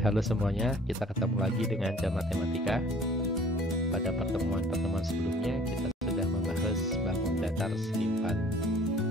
halo semuanya, kita ketemu lagi dengan Jam Matematika. Pada pertemuan-pertemuan sebelumnya kita sudah membahas bangun datar segi 4.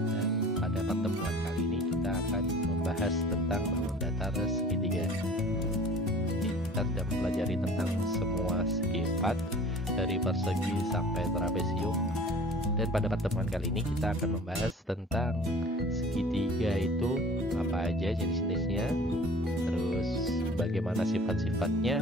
Dan pada pertemuan kali ini kita akan membahas tentang bangun datar segi 3. Kita sudah mempelajari tentang semua segi 4 dari persegi sampai trapesium. Dan pada pertemuan kali ini kita akan membahas tentang segitiga itu apa aja jenis-jenisnya, terus bagaimana sifat-sifatnya,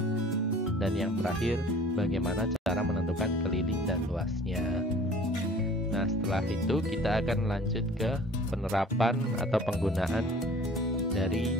dan yang terakhir bagaimana cara menentukan keliling dan luasnya. Nah, setelah itu kita akan lanjut ke penerapan atau penggunaan dari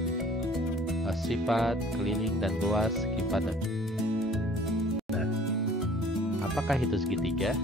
sifat keliling dan luas segi 4. Nah, apakah itu segitiga?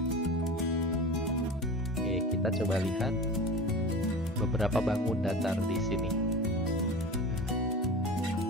Oke, kita coba lihat beberapa bangun datar di sini.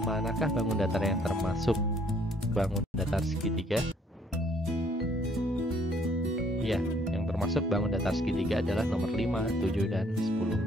Manakah bangun datar yang termasuk bangun datar segitiga? Ya, yang termasuk bangun datar segitiga adalah nomor 5, 7, dan 10.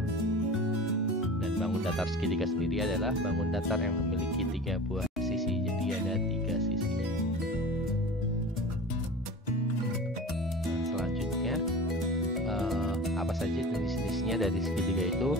Dan bangun datar segitiga sendiri adalah bangun datar yang memiliki 3 buah sisi, jadi ada 3 sisinya. Nah, selanjutnya apa saja jenis-jenisnya dari segitiga itu?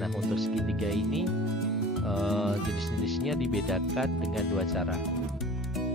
Nah, untuk segitiga ini jenis-jenisnya dibedakan dengan 2 cara.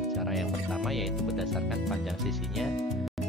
Cara yang pertama yaitu berdasarkan panjang sisinya,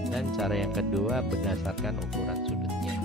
dan cara yang kedua berdasarkan ukuran sudutnya.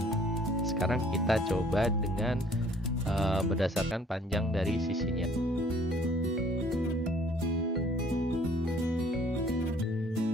Sekarang kita coba dengan berdasarkan panjang dari sisinya.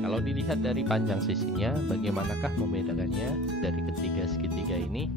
Kalau dilihat dari panjang sisinya, bagaimanakah membedakannya dari ketiga segitiga ini?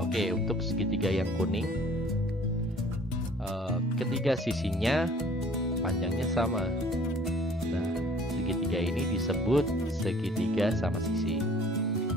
Oke, untuk segitiga yang kuning, ketiga sisinya panjangnya sama. Nah, segitiga ini disebut segitiga sama sisi.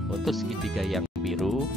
Untuk segitiga yang biru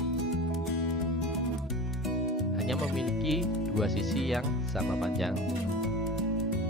hanya memiliki 2 sisi yang sama panjang.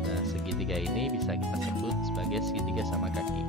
Nah, segitiga ini bisa kita sebut sebagai segitiga sama kaki.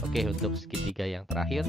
Oke, untuk segitiga yang terakhir,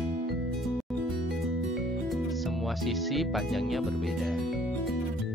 semua sisi panjangnya berbeda.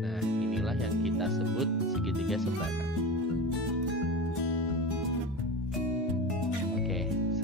Nah, inilah yang kita sebut segitiga sembara.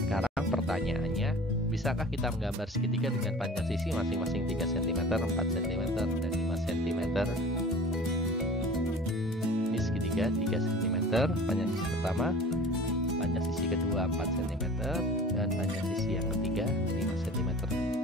Sekarang pertanyaannya, bisakah kita menggambar segitiga dengan panjang sisi masing-masing 3 cm, 4 cm, dan 5 cm? Ini segitiga 3 cm, panjang sisi pertama, panjang sisi kedua 4 cm, dan panjang sisi yang ketiga 5 cm.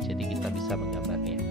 Jadi kita bisa menggambarnya.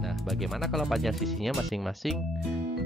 Nah, bagaimana kalau panjang sisinya masing-masing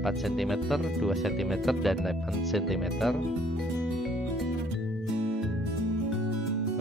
4 cm, 2 cm, dan 8 cm?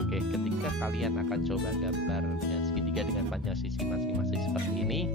Oke, ketika kalian akan coba gambar dengan segitiga dengan panjang sisi masing-masing seperti ini,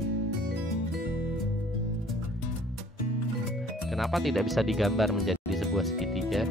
kenapa tidak bisa digambar menjadi sebuah segitiga?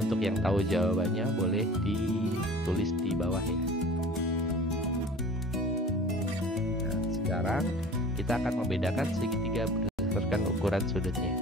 Untuk yang tahu jawabannya boleh ditulis di bawah ya. Nah, sekarang kita akan membedakan segitiga berdasarkan ukuran sudutnya.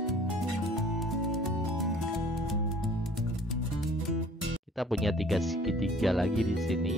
Kita punya 3 segitiga lagi di sini.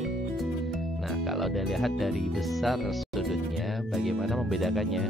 Nah, kalau dilihat dari besar sudutnya, bagaimana membedakannya?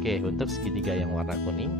Oke, untuk segitiga yang warna kuning,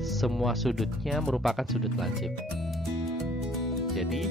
semua sudutnya merupakan sudut lancip. Jadi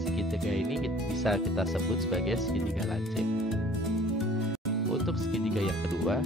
segitiga ini bisa kita sebut sebagai segitiga lancip. Untuk segitiga yang kedua,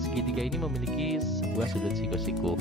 segitiga ini memiliki sebuah sudut siku-siku.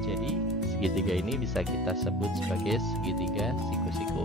Jadi segitiga ini bisa kita sebut sebagai segitiga siku-siku.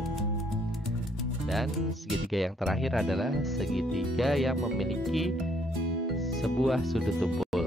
Dan segitiga yang terakhir adalah segitiga yang memiliki sebuah sudut tumpul.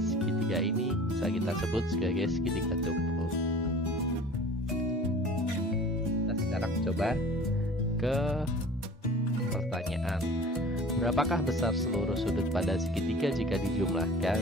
Segitiga ini bisa kita sebut sebagai segitiga tumpul. Sekarang coba ke pertanyaan, berapakah besar seluruh sudut pada segitiga jika dijumlahkan?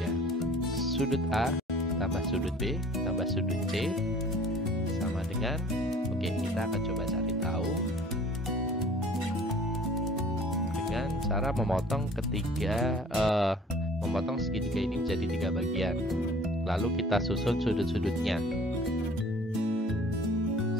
Ya, sudut A tambah sudut B tambah sudut C sama dengan, oke, kita akan coba cari tahu dengan cara memotong memotong segitiga ini menjadi 3 bagian. Lalu kita susun sudut-sudutnya.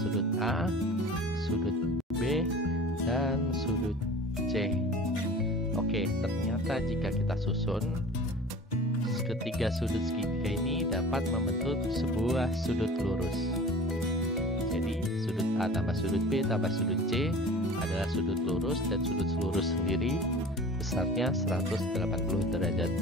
Sudut A, sudut B, dan sudut C. Oke, ternyata jika kita susun, ketiga sudut segitiga ini dapat membentuk sebuah sudut lurus. Jadi sudut A tambah sudut B tambah sudut C adalah sudut lurus, dan sudut lurus sendiri besarnya 180 derajat.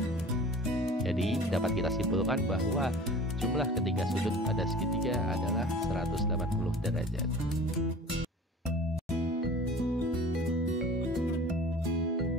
Jadi dapat kita simpulkan bahwa jumlah ketiga sudut pada segitiga adalah 180 derajat.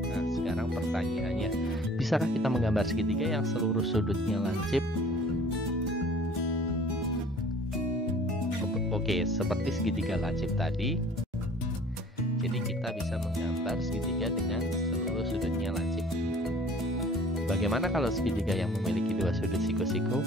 Nah, sekarang pertanyaannya, bisakah kita menggambar segitiga yang seluruh sudutnya lancip? Oke, seperti segitiga lancip tadi, jadi kita bisa menggambar segitiga dengan seluruh sudutnya lancip. Bagaimana kalau segitiga yang memiliki dua sudut siku-siku?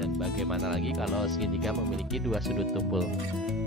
Dan bagaimana lagi kalau segitiga memiliki dua sudut tumpul?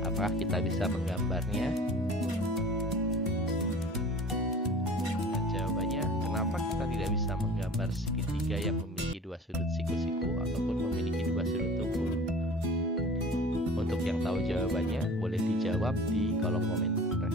Apakah kita bisa menggambarnya? Dan jawabannya, kenapa kita tidak bisa menggambar segitiga yang memiliki dua sudut siku-siku ataupun memiliki dua sudut tumpul? Untuk yang tahu jawabannya, boleh dijawab di kolom komentar.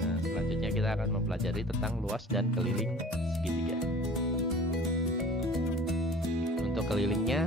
Nah, selanjutnya kita akan mempelajari tentang luas dan keliling segitiga. Untuk kelilingnya,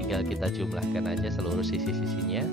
tinggal kita jumlahkan aja seluruh sisi-sisinya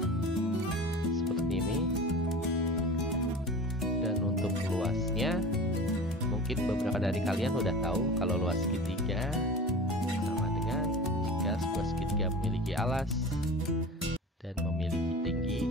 seperti ini. Dan untuk luasnya, mungkin beberapa dari kalian udah tahu kalau luas segitiga sebuah segitiga memiliki alas dan memiliki tinggi,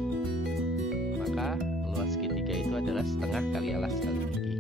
maka luas segitiga itu adalah setengah kali alas kali tinggi.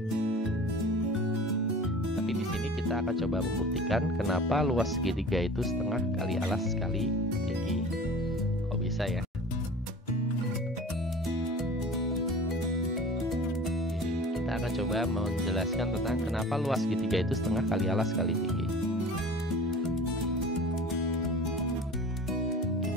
Tapi di sini kita akan coba membuktikan kenapa luas segitiga itu setengah kali alas kali tinggi. Kok bisa ya? Kita akan coba menjelaskan tentang kenapa luas segitiga itu setengah kali alas kali tinggi.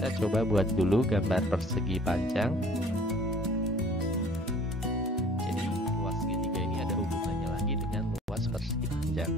Kita coba buat dulu gambar persegi panjang. Jadi luas segitiga ini ada hubungannya lagi dengan luas persegi panjang.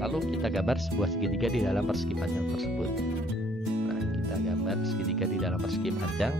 Lalu kita gambar sebuah segitiga di dalam persegi panjang tersebut. Nah, kita gambar segitiga di dalam persegi panjang.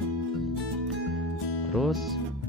Terus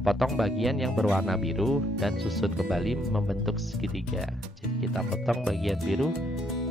potong bagian yang berwarna biru dan susun kembali membentuk segitiga. Jadi kita potong bagian biru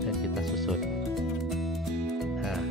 dan kita susun. Nah,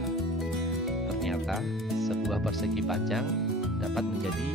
ternyata sebuah persegi panjang dapat menjadi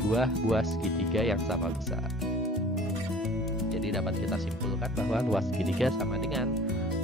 dua buah segitiga yang sama besar. Jadi dapat kita simpulkan bahwa luas segitiga sama dengan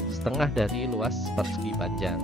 setengah dari luas persegi panjang.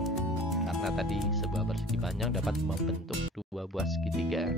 Karena tadi sebuah persegi panjang dapat membentuk dua buah segitiga.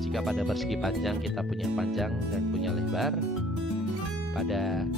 Jika pada persegi panjang kita punya panjang dan punya lebar, pada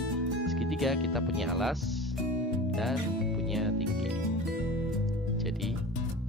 segitiga kita punya alas dan punya tinggi. Jadi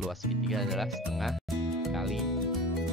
luas segitiga adalah setengah kali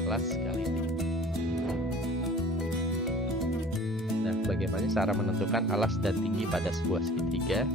alas kali tinggi. Nah, bagaimana cara menentukan alas dan tinggi pada sebuah segitiga?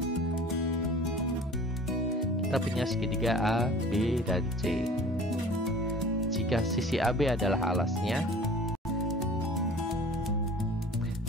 Kita punya segitiga A, B, dan C. Jika sisi AB adalah alasnya,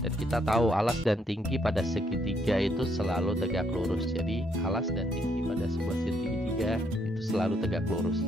dan kita tahu alas dan tinggi pada segitiga itu selalu tegak lurus. Jadi alas dan tinggi pada sebuah segitiga itu selalu tegak lurus.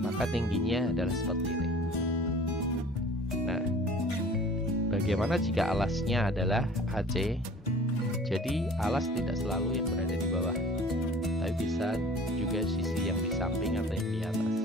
Maka tingginya adalah seperti ini. Nah, bagaimana jika alasnya adalah AC? Jadi alas tidak selalu yang berada di bawah, tapi bisa juga sisi yang di samping atau yang di atas.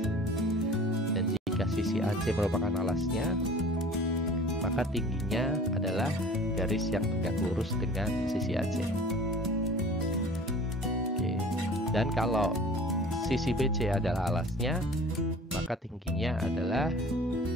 Dan jika sisi AC merupakan alasnya, maka tingginya adalah garis yang tegak lurus dengan sisi AC. Oke. Dan kalau sisi BC adalah alasnya, maka tingginya adalah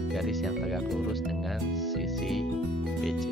garis yang tegak lurus dengan sisi BC.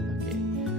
Oke.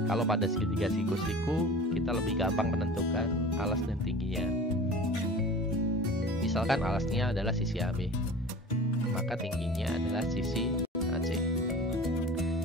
Kalau pada segitiga siku-siku, kita lebih gampang menentukan alas dan tingginya. Misalkan alasnya adalah sisi AB, maka tingginya adalah sisi AC.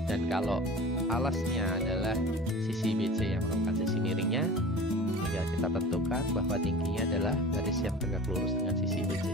Dan kalau alasnya adalah sisi BC yang merupakan sisi miringnya, tinggal kita tentukan bahwa tingginya adalah garis yang tegak lurus dengan sisi BC.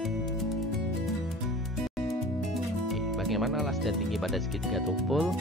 bagaimana alas dan tinggi pada segitiga tumpul?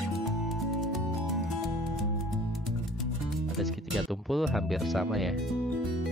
Pada segitiga tumpul hampir sama ya.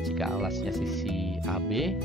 Jika alasnya sisi AB,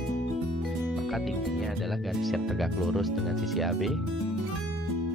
maka tingginya adalah garis yang tegak lurus dengan sisi AB.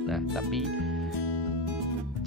Nah, tapi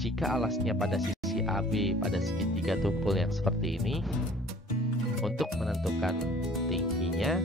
jika alasnya pada sisi AB pada segitiga tumpul yang seperti ini, untuk menentukan tingginya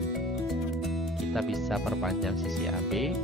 kita bisa perpanjang sisi AB.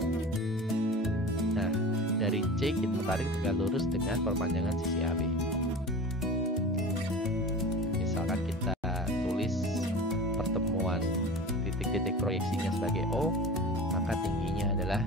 Nah, dari C kita tarik tegak lurus dengan perpanjangan sisi AB. Misalkan kita tulis pertemuan titik-titik proyeksinya sebagai O, maka tingginya adalah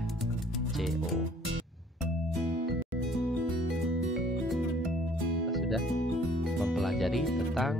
CO. Kita sudah mempelajari tentang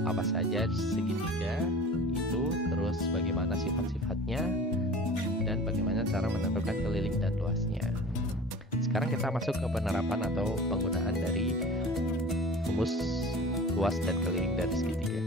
apa saja segitiga itu, terus bagaimana sifat-sifatnya, dan bagaimana cara menentukan keliling dan luasnya. Sekarang kita masuk ke penerapan atau penggunaan dari rumus luas dan keliling dari segitiga.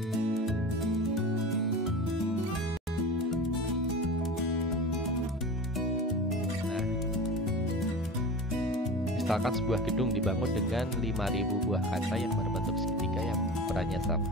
Nah, misalkan sebuah gedung dibangun dengan 5.000 buah kaca yang berbentuk segitiga yang ukurannya sama.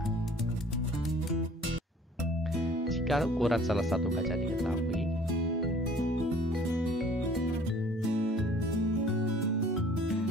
Jika ukuran salah satu kaca diketahui,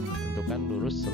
tentukan lurus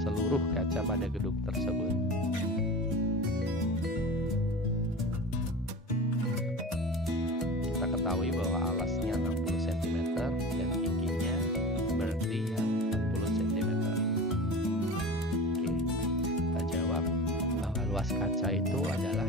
seluruh kaca pada gedung tersebut. Kita ketahui bahwa alasnya 60 cm dan tingginya berarti yang 40 cm. Oke, kita jawab bahwa luas kaca itu adalah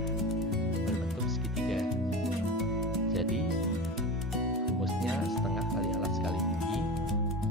berbentuk segitiga. Jadi rumusnya setengah kali alas kali tinggi.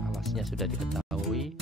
Alasnya sudah diketahui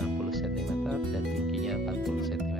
60 cm dan tingginya 40 cm.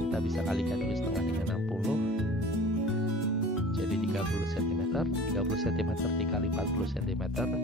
Kita bisa kalikan dulu setengah dengan 60, jadi 30 cm. 30 cm dikali 40 cm sama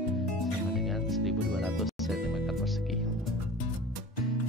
dengan 1200 cm persegi.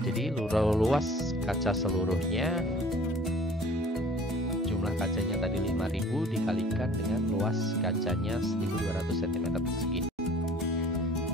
Jadi luas kaca seluruhnya, jumlah kacanya tadi 5.000 dikalikan dengan luas kacanya 1200 cm persegi.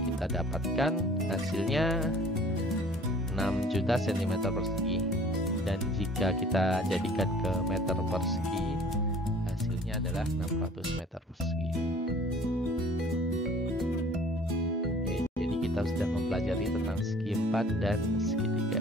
Kita dapatkan hasilnya 6 juta cm persegi. Dan jika kita jadikan ke meter persegi, hasilnya adalah 600 meter persegi. Oke, jadi kita sudah mempelajari tentang segi 4 dan segitiga.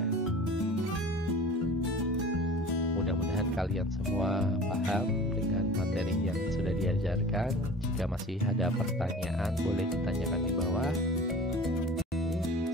Mudah-mudahan kalian semua paham dengan materi yang sudah diajarkan. Jika masih ada pertanyaan, boleh ditanyakan di bawah.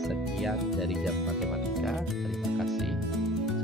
Sekian dari Jam Matematika. Terima kasih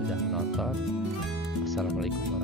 sudah menonton. Wassalamualaikum warahmatullahi wabarakatuh.